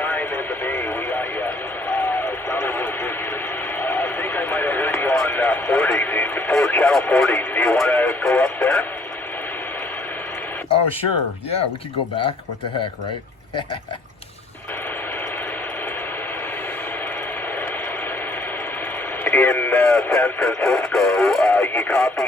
219 in the Bay, we got you. Sounded real good here. I think I might have heard you on 40, channel 40. Do you want to go up there? Oh, sure. Yeah, we could go back. What the heck, right? In San Francisco, you copy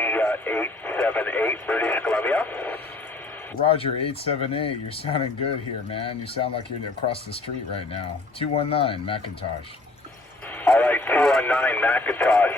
878 British Columbia? Roger, 878. You're sounding good here, man. You sound like you're across the street right now. 219 Macintosh. All right, 219 Macintosh.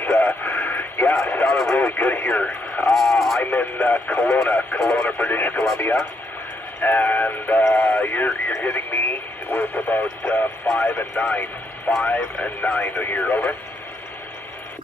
Yeah, sounded really good here. I'm in Kelowna, British Columbia, and you're hitting me with about 5 and 9. 5 and 9 a year, over.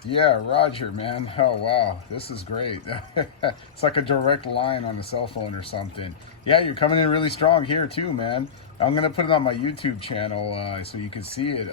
Yeah, Roger, man. Oh, wow. This is great. It's like a direct line on a cell phone or something. Yeah, you're coming in really strong here too, man. I'm going to put it on my YouTube channel so you can see it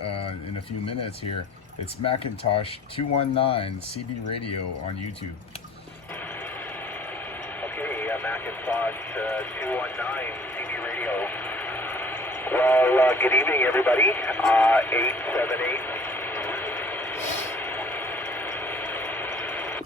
in a few minutes here. It's Macintosh 219 CB Radio on YouTube. Okay, Macintosh 219 CB Radio. Well, good evening, everybody. 878.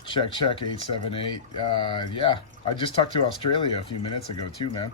Check 878. Yeah, I just talked to Australia a few minutes ago too, man.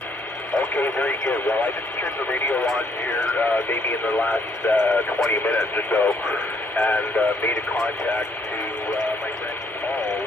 Okay, very good. Well, I just turned the radio on here maybe in the last 20 minutes or so, and made a contact to my friend Paul,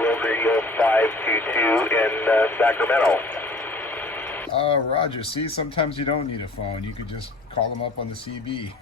World Radio 522 in Sacramento. Roger, see, sometimes you don't need a phone. You could just call them up on the CB.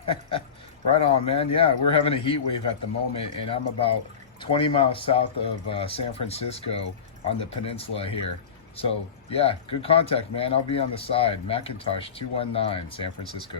Right on, man. Yeah, we're having a heat wave at the moment, and I'm about 20 miles south of San Francisco on the peninsula here. So, yeah, good contact, man. I'll be on the side. Macintosh 219, San Francisco.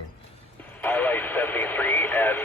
All right, 73 and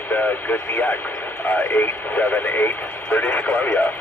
good DX, 878 British Columbia.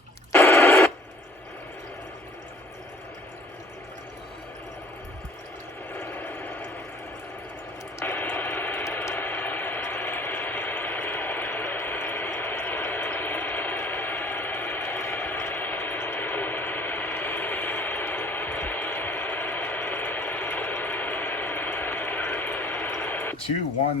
Two one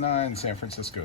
nine San Francisco.